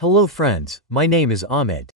Hello friends, my name is Ahmed.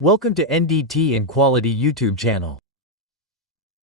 Welcome to NDT and Quality YouTube channel.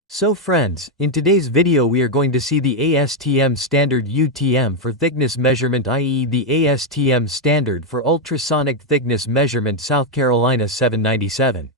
So friends, in today's video we are going to see the ASTM standard UTM for thickness measurement, i.e. the ASTM standard for ultrasonic thickness measurement South Carolina 797.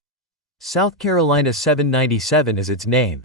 South Carolina 797 is its name.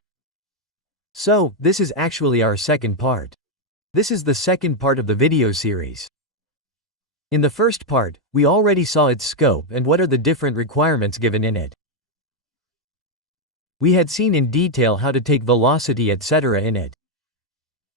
So, this is actually our second part. This is the second part of the video series. In the first part, we already saw its scope and what are the different requirements given in it. We had seen in detail how to take velocity etc. in it.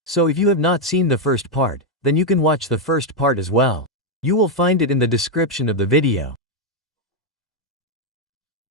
So if you have not seen the first part, then you can watch the first part as well. You will find it in the description of the video.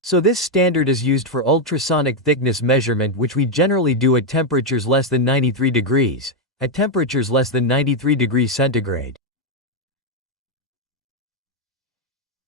So this standard is used for ultrasonic thickness measurement, which we generally do at temperatures less than 93 degrees, at temperatures less than 93 degrees centigrade.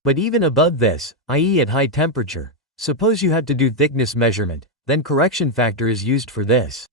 But even above this, i.e. at high temperature, suppose you have to do thickness measurement, then correction factor is used for this.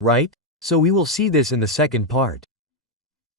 Right? So we will see this in the second part.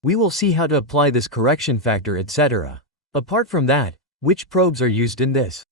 We will see how to apply this correction factor etc. Apart from that, which probes are used in this?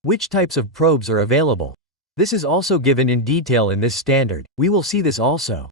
Which types of probes are available? This is also given in detail in this standard. We will see this also.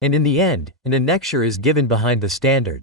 And in the end, an annexure is given behind the standard.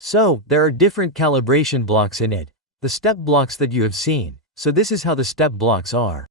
So, there are different calibration blocks in it, the step blocks that you have seen, so this is how the step blocks are.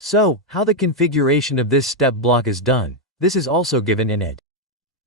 So, how the configuration of this step block is done, this is also given in it.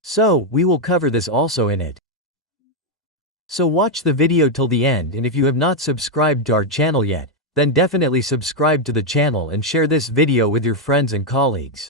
So, we will cover this also in it. So watch the video till the end, and if you have not subscribed to our channel yet, then definitely subscribe to the channel and share this video with your friends and colleagues.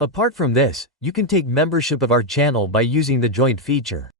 Apart from this, you can take membership of our channel by using the joint feature.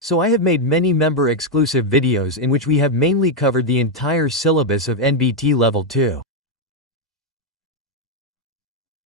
So I have made many member exclusive videos in which we have mainly covered the entire syllabus of NBT Level 2.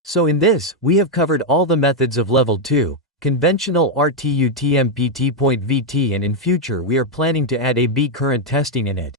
So in this, we have covered all the methods of Level 2, conventional RTUTMPT.VT, and in future we are planning to add AB current testing in it.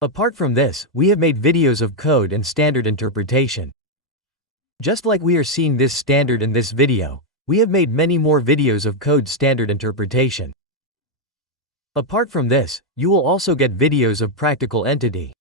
Apart from this, we have made videos of code and standard interpretation. Just like we are seeing this standard in this video, we have made many more videos of code standard interpretation. Apart from this, you will also get videos of practical entity.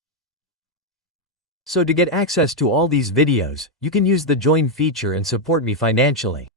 So to get access to all these videos, you can use the join feature and support me financially.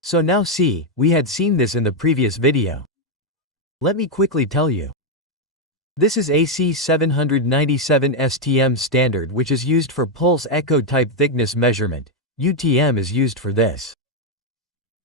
So now see, we had seen this in the previous video. Let me quickly tell you. This is AC 797 STM standard, which is used for pulse echo type thickness measurement. UTM is used for this.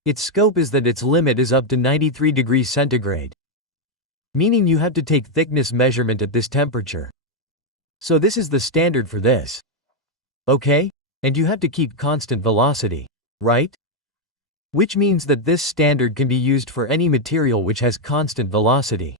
Its scope is that its limit is up to 93 degrees centigrade. Meaning you have to take thickness measurement at this temperature. So this is the standard for this. Okay? And you have to keep constant velocity. Right? Which means that this standard can be used for any material which has constant velocity.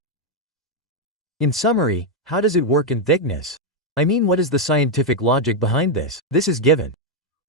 In summary, how does it work in thickness? I mean, what is the scientific logic behind this? This is given.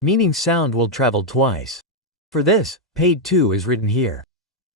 Meaning sound will travel twice. For this, paid 2 is written here.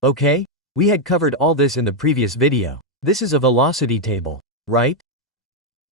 Okay? We had covered all this in the previous video. This is a velocity table, right?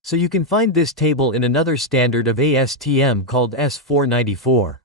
So you can find this table in another standard of ASTM called S494.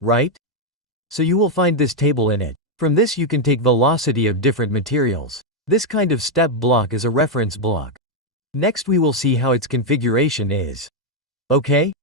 Right? So you will find this table in it. From this you can take velocity of different materials. This kind of step block is a reference block. Next we will see how its configuration is. Okay?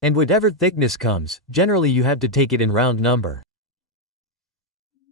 And whatever thickness comes, generally you have to take it in round number.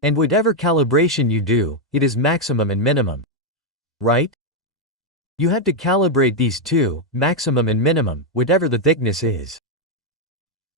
And whatever calibration you do, it is maximum and minimum. Right? You have to calibrate these two, maximum and minimum, whatever the thickness is.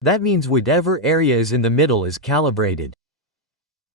That means whatever area is in the middle is calibrated.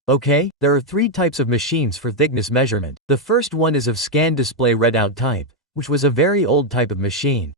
Okay, there are 3 types of machines for thickness measurement. The first one is of scan display readout type, which was a very old type of machine.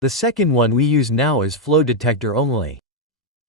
The second one we use now is flow detector only.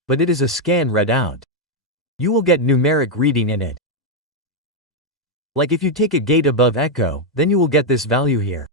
But it is a scan readout. You will get numeric reading in it. Like if you take a gate above echo, then you will get this value here.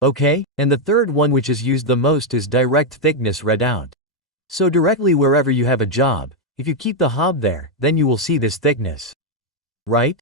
Okay, and the third one which is used the most is direct thickness readout. So directly wherever you have a job, if you keep the hob there, then you will see this thickness. Right?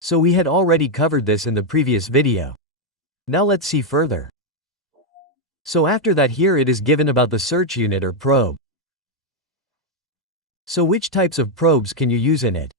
So we had already covered this in the previous video. Now let's see further. So after that here it is given about the search unit or probe. So which types of probes can you use in it?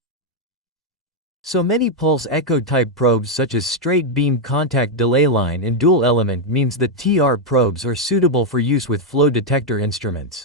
So many pulse echo type probes such as straight beam contact delay line and dual element means that TR probes are suitable for use with flow detector instruments.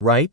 Right?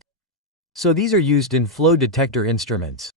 So these are used in flow detector instruments.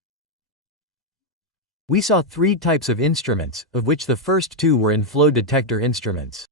We saw 3 types of instruments, of which the first 2 were in flow detector instruments.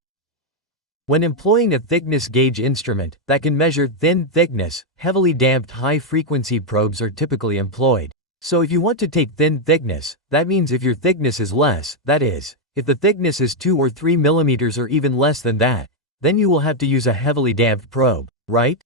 When employing a thickness gauge instrument that can measure thin thickness, heavily damped high-frequency probes are typically employed. So if you want to take thin thickness, that means if your thickness is less, that is, if the thickness is 2 or 3 millimeters or even less than that, then you will have to use a heavily damped probe, right?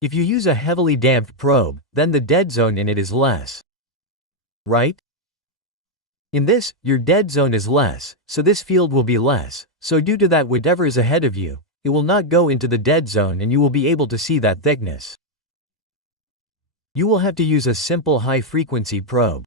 If you use a heavily damped probe, then the dead zone in it is less. Right? In this, your dead zone is less, so this field will be less, so due to that whatever is ahead of you, it will not go into the dead zone and you will be able to see that thickness. You will have to use a simple high-frequency probe.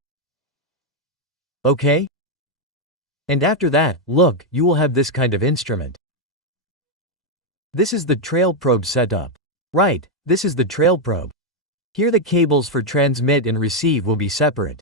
Okay? And after that, look, you will have this kind of instrument. This is the trail probe setup. Right, this is the trail probe. Here the cables for transmit and receive will be separate.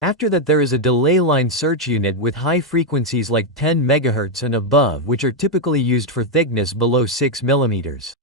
After that there is a delay line search unit with high frequencies like 10 MHz and above which are typically used for thickness below 6 mm.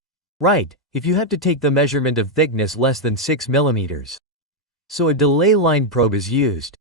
Right, if you have to take the measurement of thickness less than 6 mm. So a delay line probe is used.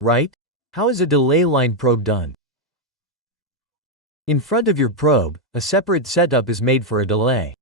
Right? How is a delay line probe done? In front of your probe, a separate setup is made for a delay.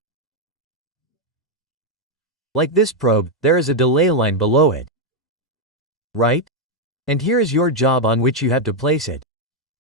Like this probe, there is a delay line below it. Right? And here is your job on which you have to place it.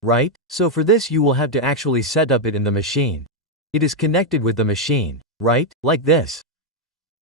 Right? So for this you will have to actually set up it in the machine. It is connected with the machine. Right? Like this.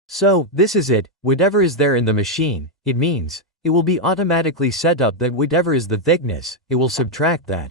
So, this is it, whatever is there in the machine, it means, it will be automatically set up that whatever is the thickness, it will subtract that.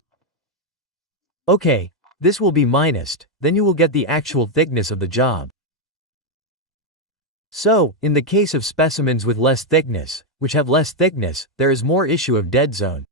Okay, this will be minused, then you will get the actual thickness of the job. So, in the case of specimens with less thickness, which have less thickness, there is more issue of dead zone.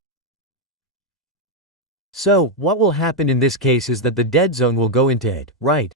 So, what will happen in this case is that the dead zone will go into it, right?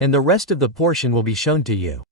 And the rest of the portion will be shown to you.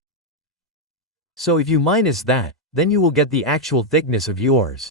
So if you minus that, then you will get the actual thickness of yours.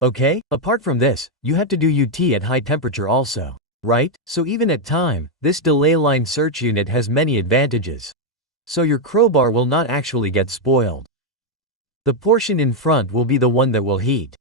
Okay, apart from this, you have to do UT at high temperature also, right? So even at time, this delay line search unit has many advantages. So your crowbar will not actually get spoiled. The portion in front will be the one that will heat.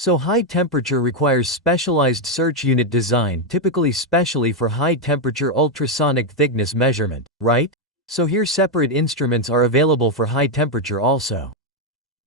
So high temperature requires specialized search unit design typically specially for high temperature ultrasonic thickness measurement, right? So here separate instruments are available for high temperature also.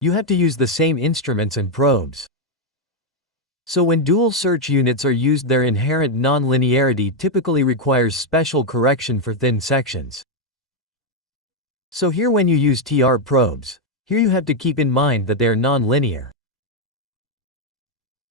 You have to use the same instruments and probes. So when dual search units are used their inherent non-linearity typically requires special correction for thin sections. So here when you use TR probes, here you have to keep in mind that they are non-linear.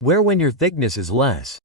Where when your thickness is less.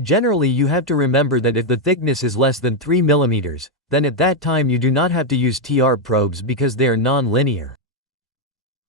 Generally you have to remember that if the thickness is less than 3 mm, then at that time you do not have to use TR probes because they are non-linear.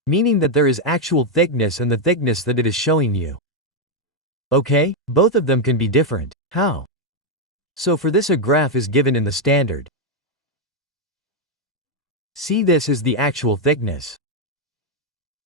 Meaning that there is actual thickness and the thickness that it is showing you. Okay, both of them can be different. How? So for this a graph is given in the standard. See, this is the actual thickness.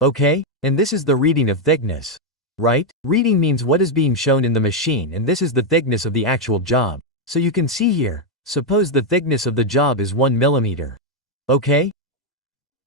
Okay, and this is the reading of thickness. Right? Reading means what is being shown in the machine and this is the thickness of the actual job. So you can see here, suppose the thickness of the job is 1 mm. Okay?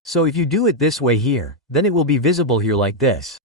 So if you do it this way here, then it will be visible here like this.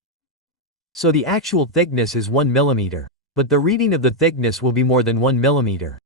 So the actual thickness is 1 mm, but the reading of the thickness will be more than 1 mm.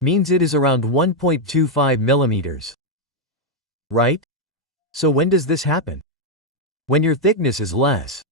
Means it is around 1.25 mm. Right? So when does this happen? When your thickness is less.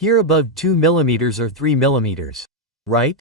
Here above 2 mm or 3 mm. Right?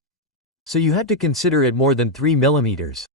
So you have to consider it more than 3 mm.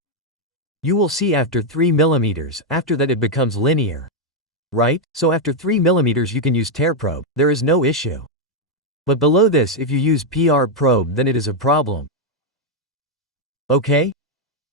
You will see after 3 mm, after that it becomes linear. Right? So after 3 mm you can use tear probe, there is no issue. But below this if you use PR probe then it is a problem. Okay?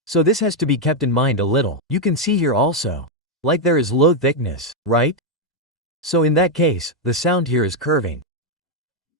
So this has to be kept in mind a little. You can see here also. Like there is low thickness, right? So in that case, the sound here is curving.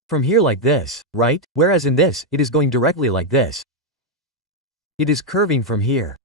From here like this, right? Whereas in this, it is going directly like this. It is curving from here.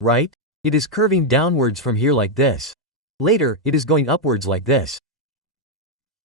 Right? It is curving downwards from here like this. Later, it is going upwards like this.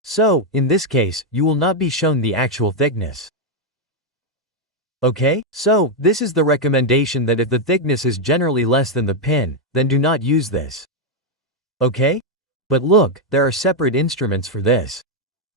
So, in this case, you will not be shown the actual thickness. Okay, so, this is the recommendation that if the thickness is generally less than the pin, then do not use this. Okay? But look, there are separate instruments for this.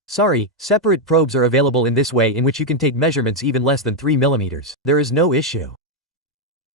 Sorry, separate probes are available in this way in which you can take measurements even less than 3 mm. There is no issue.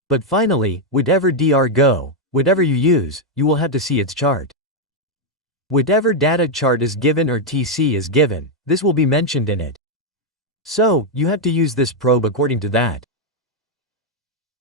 But finally, whatever DR go, whatever you use, you will have to see its chart. Whatever data chart is given or TC is given, this will be mentioned in it. So, you have to use this probe according to that.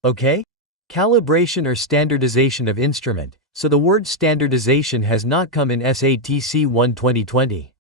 Okay? Calibration or standardization of instrument. So the word standardization has not come in SATC 1 2020.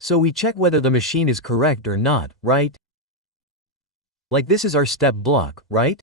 So we check whether the machine is correct or not, right? Like this is our step block, right?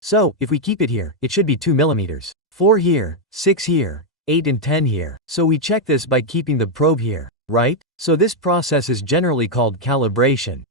So, if we keep it here, it should be 2 mm. 4 here, 6 here, 8 and 10 here. So we check this by keeping the probe here, right? So this process is generally called calibration.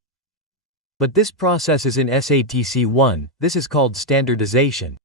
But this process is in SATC 1, this is called standardization.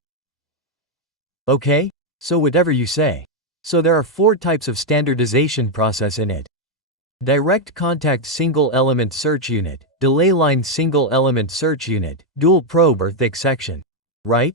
Okay? So whatever you say. So there are 4 types of standardization process in it. Direct contact single element search unit, delay line single element search unit, dual probe or thick section. Right?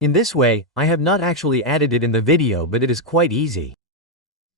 In this way, I have not actually added it in the video, but it is quite easy.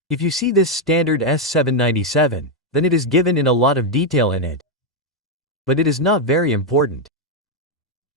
If you see this standard S797, then it is given in a lot of detail in it. But it is not very important.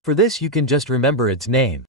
For this you can just remember its name.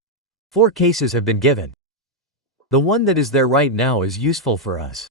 4 cases have been given. The one that is there right now is useful for us.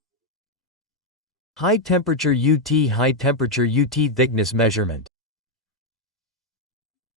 High temperature UT thickness measurement.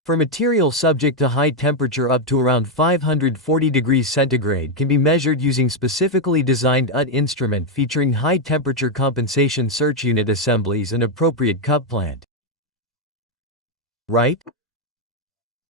For material subject to high temperature up to around 540 degrees centigrade can be measured using specifically designed UT instrument featuring high temperature compensation search unit assemblies and appropriate cup plant. Right?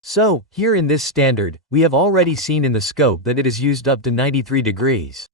So, here in this standard, we have already seen in the scope that it is used up to 93 degrees.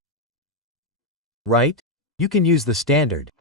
Right? You can use the standard.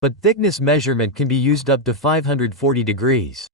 But thickness measurement can be used up to 540 degrees.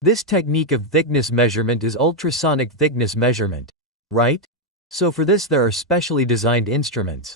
This technique of thickness measurement is ultrasonic thickness measurement. Right? So for this there are specially designed instruments.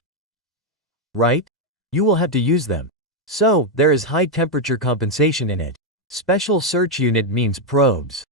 Right? You will have to use them. So, there is high temperature compensation in it. Special search unit means probes.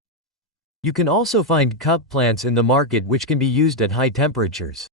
You can also find cup plants in the market which can be used at high temperatures.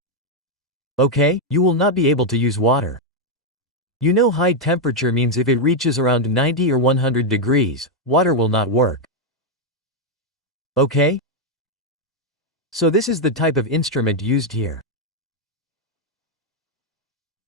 Okay, you will not be able to use water. You know high temperature means if it reaches around 90 or 100 degrees, water will not work. Okay? So this is the type of instrument used here.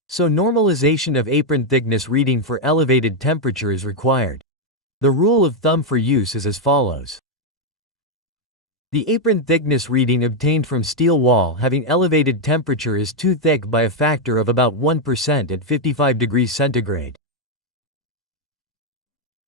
So normalization of apron thickness reading for elevated temperature is required. The rule of thumb for use is as follows. The apron thickness reading obtained from steel wall having elevated temperature is too thick by a factor of about 1% at 55 degrees centigrade.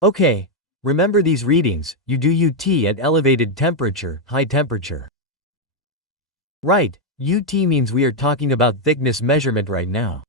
Okay, remember these readings, you do UT at elevated temperature, high temperature. Right, UT means we are talking about thickness measurement right now.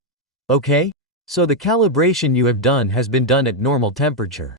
Okay? So the calibration you have done has been done at normal temperature.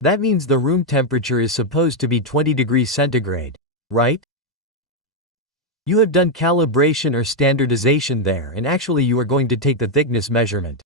That means the room temperature is supposed to be 20 degrees centigrade. Right? You have done calibration or standardization there and actually you are going to take the thickness measurement.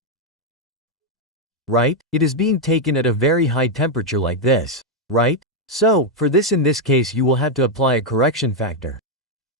Right? It is being taken at a very high temperature like this. Right? So, for this in this case you will have to apply a correction factor.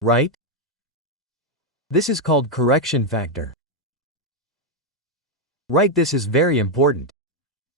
Right? This is called correction factor. Right, this is very important.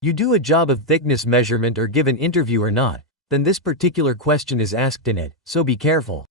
You do a job of thickness measurement or give an interview or not, then this particular question is asked in it, so be careful.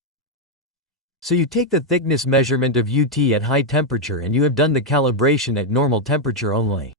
So you take the thickness measurement of UT at high temperature and you have done the calibration at normal temperature only.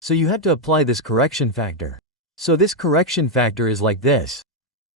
So you have to apply this correction factor. So this correction factor is like this.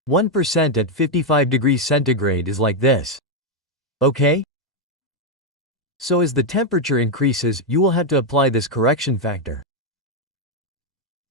1% at 55 degrees centigrade is like this. Okay? So as the temperature increases, you will have to apply this correction factor.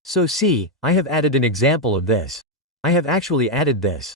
So see, I have added an example of this. I have actually added this.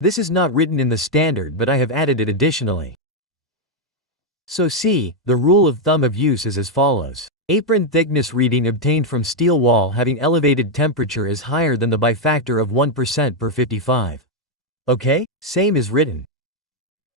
This is not written in the standard but I have added it additionally. So see, the rule of thumb of use is as follows. Apron thickness reading obtained from steel wall having elevated temperature is higher than the by factor of 1% per 55. Okay? Same is written.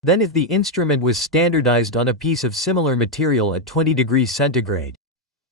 Then if the instrument was standardized on a piece of similar material at 20 degrees centigrade.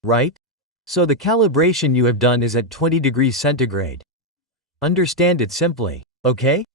Right? So the calibration you have done is at 20 degrees centigrade. Understand it simply, okay?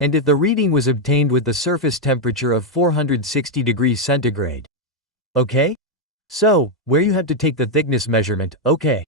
And if the reading was obtained with the surface temperature of 460 degrees centigrade. Okay? So, where you have to take the thickness measurement, okay?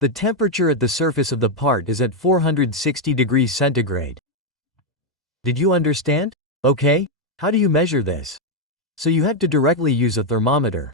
The temperature at the surface of the part is at 460 degrees centigrade. Did you understand? Okay? How do you measure this? So you have to directly use a thermometer.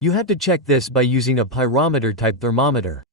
You have to check this by using a pyrometer type thermometer.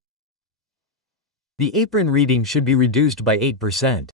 The apron reading should be reduced by 8%.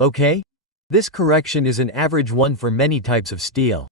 Okay? This correction is an average one for many types of steel.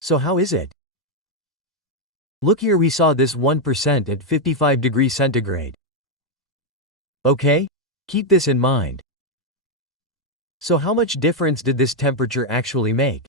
So how is it? Look here, we saw this 1% at 55 degrees centigrade. Okay? Keep this in mind. So how much difference did this temperature actually make?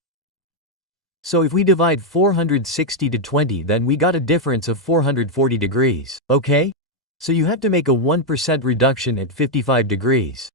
So if we divide 460 to 20, then we got a difference of 440 degrees. Okay? So you have to make a 1% reduction at 55 degrees.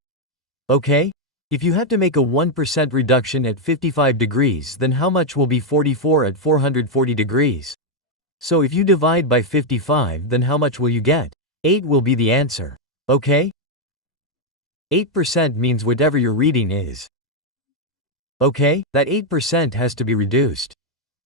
Okay? If you have to make a 1% reduction at 55 degrees, then how much will be 44 at 440 degrees? So if you divide by 55, then how much will you get? 8 will be the answer. Okay? 8% means whatever your reading is. Okay, that 8% has to be reduced.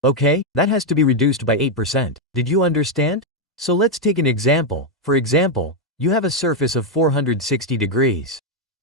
Okay, that has to be reduced by 8%. Did you understand? So let's take an example. For example, you have a surface of 460 degrees.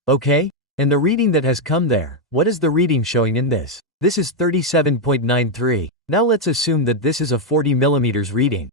Okay? And the reading that has come there, what is the reading showing in this? This is 37.93. Now let's assume that this is a 40 millimeters reading.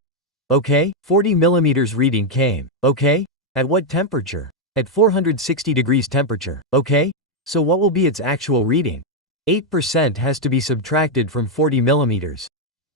Okay, 40 millimeters reading came. Okay? At what temperature? At 460 degrees temperature. Okay? So what will be its actual reading? 8% has to be subtracted from 40 millimeters.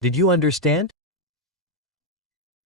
Did you understand?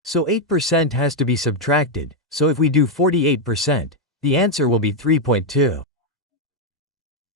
So 8% has to be subtracted, so if we do 48%, the answer will be 3.2.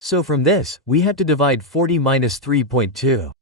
So from this, we have to divide 40 minus 3.2.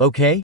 Okay?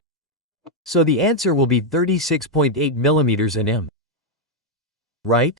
So the answer will be 36.8 millimeters in m. Right?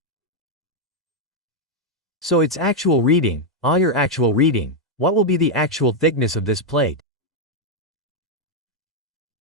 So its actual reading, your actual reading, what will be the actual thickness of this plate?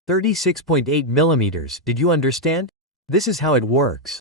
36.8 millimeters, did you understand? This is how it works.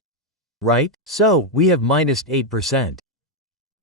Right? So, we have minus 8%.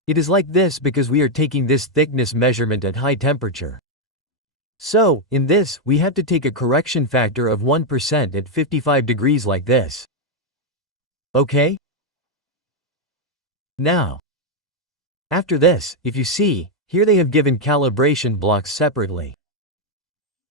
It is like this because we are taking this thickness measurement at high temperature. So, in this, we have to take a correction factor of 1% at 55 degrees like this. Okay? Now, after this, if you see, here they have given calibration blocks separately.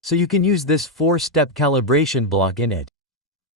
So you can use this 4-step calibration block in it.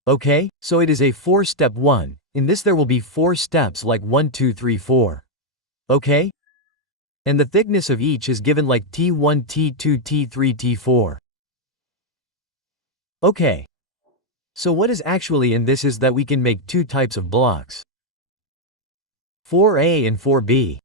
Okay, so it is a 4-step one. In this there will be 4 steps like 1, 2, 3, 4. Okay? And the thickness of each is given like T1, T2, T3, T4. Okay. So what is actually in this is that we can make 2 types of blocks. 4A and 4B.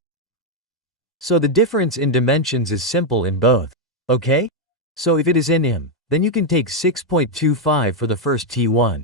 So the difference in dimensions is simple in both. Okay? So if it is in m, then you can take 6.25 for the first T1.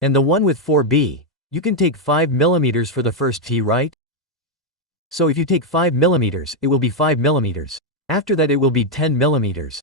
And the one with 4B, you can take 5 millimeters for the first T, right? So if you take 5 millimeters, it will be 5 millimeters. After that it will be 10 millimeters.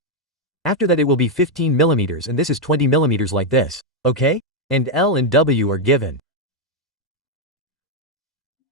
After that it will be 15 millimeters, and this is 20 millimeters like this. Okay? And L and W are given.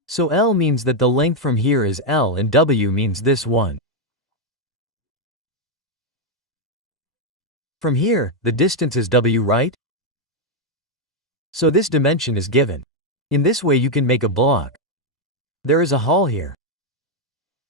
So L means that the length from here is L and W means this one. From here, the distance is W, right? So this dimension is given. In this way you can make a block. There is a hole here.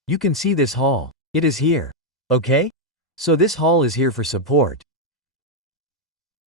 You can see this hole. It is here. Okay? So this hole is here for support.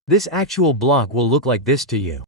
This actual block will look like this to you.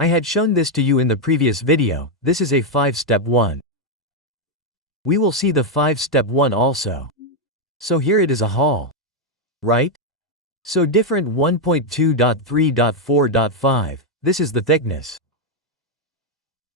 I had shown this to you in the previous video. This is a 5-step one. We will see the 5-step one also. So here it is a hole. Right? So different 1.2.3.4.5, this is the thickness.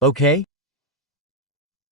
Okay?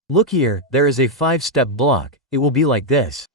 Look here, there is a 5-step block, it will be like this.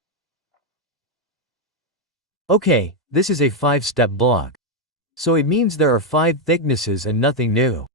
Okay, this is a 5-step block. So it means there are 5 thicknesses and nothing new.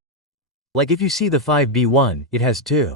Like if you see the 5B1, it has 2.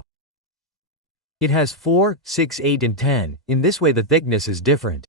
It has 4, 6, 8 and 10, in this way the thickness is different.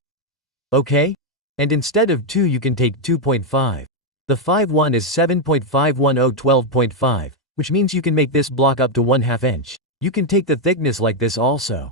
Okay? And instead of 2 you can take 2.5. The 5 is 7.510 12.5, which means you can make this block up to 1/2 inch. You can take the thickness like this also.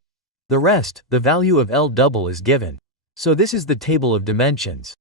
The rest, the value of L double is given. So this is the table of dimensions.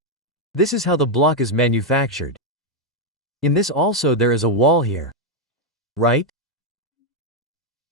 This is how the block is manufactured. In this also there is a wall here. Right?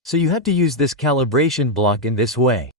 So you have to use this calibration block in this way.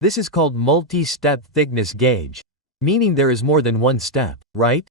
This is called multi-step thickness gauge, meaning there is more than one step, right?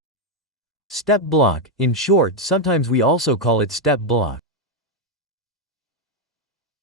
Step block, in short, sometimes we also call it step block.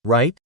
Right?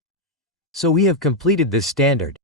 So we have completed this standard.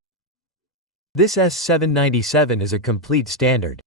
This S797 is a complete standard.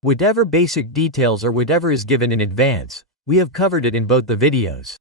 Whatever basic details or whatever is given in advance, we have covered it in both the videos.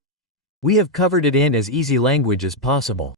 We have covered it in as easy language as possible.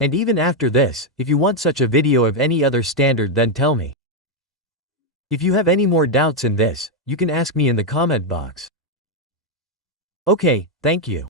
And even after this, if you want such a video of any other standard, then tell me. If you have any more doubts in this, you can ask me in the comment box. Okay, thank you.